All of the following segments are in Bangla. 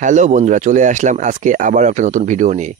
হ্যালো বন্ধুরা, চলে আসলাম আজকে আবার একটা নতুন ভিডিও নিয়ে।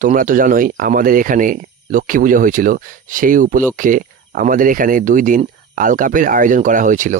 তোমরা তো জানোই আমাদের এখানে লক্ষ্মী পুজো হয়েছিল। সেই উপলক্ষে আমাদের এখানে 2 দিন আলকাপের আয়োজন করা হয়েছিল।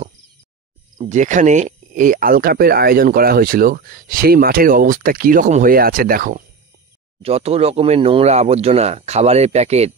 যেখানে এই আলকাপের আয়োজন করা হয়েছিল সেই মাঠের অবস্থা কী রকম হয়ে আছে দেখো। যত রকমের নোংরা আবর্জনা, খাবারের প্যাকেট,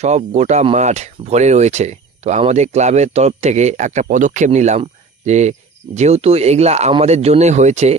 সব গোটা মাঠ ভরে রয়েছে। তো আমাদের ক্লাবের তরফ থেকে একটা পদক্ষেপ নিলাম যে যেহেতু এগুলা আমাদের জন্যই হয়েছে,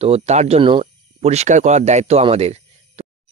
তো তার জন্য পরিষ্কার করার দায়িত্ব আমাদের।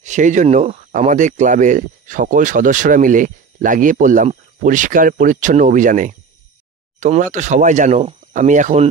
সেই জন্য আমাদের ক্লাবের সকল সদস্যরা মিলে লাগিয়ে পড়লাম পরিষ্কার পরিচ্ছন্ন অভিযানে। তোমরা তো সবাই জানো আমি এখন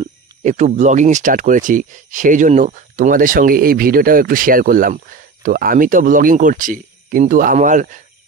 একটু ব্লগিং স্টার্ট করেছি, সেই জন্য তোমাদের সঙ্গে এই ভিডিওটাও একটু শেয়ার করলাম। তো আমি তো ব্লগিং করছি, কিন্তু আমার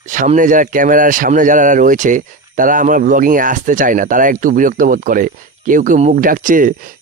সামনে যারা ক্যামেরার সামনে যারা রয়েছে তারা আমার ব্লগিংয়ে আসতে চায় না, তারা একটু বিরক্ত বোধ করে। কেউ কেউ মুখ ঢাকছে,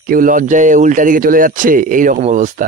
কেউ লজ্জায় উল্টা দিকে চলে যাচ্ছে, এই রকম অবস্থা।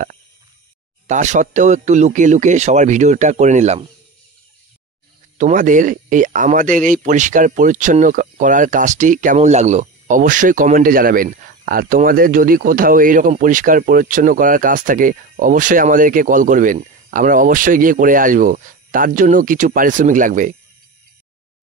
তা সত্ত্বেও একটু লুকিয়ে লুকিয়ে সবার ভিডিওটা করে নিলাম। তোমাদের আমাদের এই পরিষ্কার পরিচ্ছন্ন করার কাজটি কেমন লাগলো অবশ্যই কমেন্টে জানাবেন। আর তোমাদের যদি কোথাও এই রকম পরিষ্কার পরিচ্ছন্ন করার কাজ থাকে অবশ্যই আমাদেরকে কল করবেন, আমরা অবশ্যই গিয়ে করে আসব। তার জন্য কিছু পারিশ্রমিক লাগবে।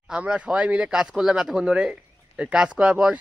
আমরা সবাই মিলে কাজ করলাম এতক্ষণ ধরে। এই কাজ করার পর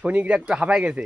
সৈনিকরা একটু হাঁপায় গেছে।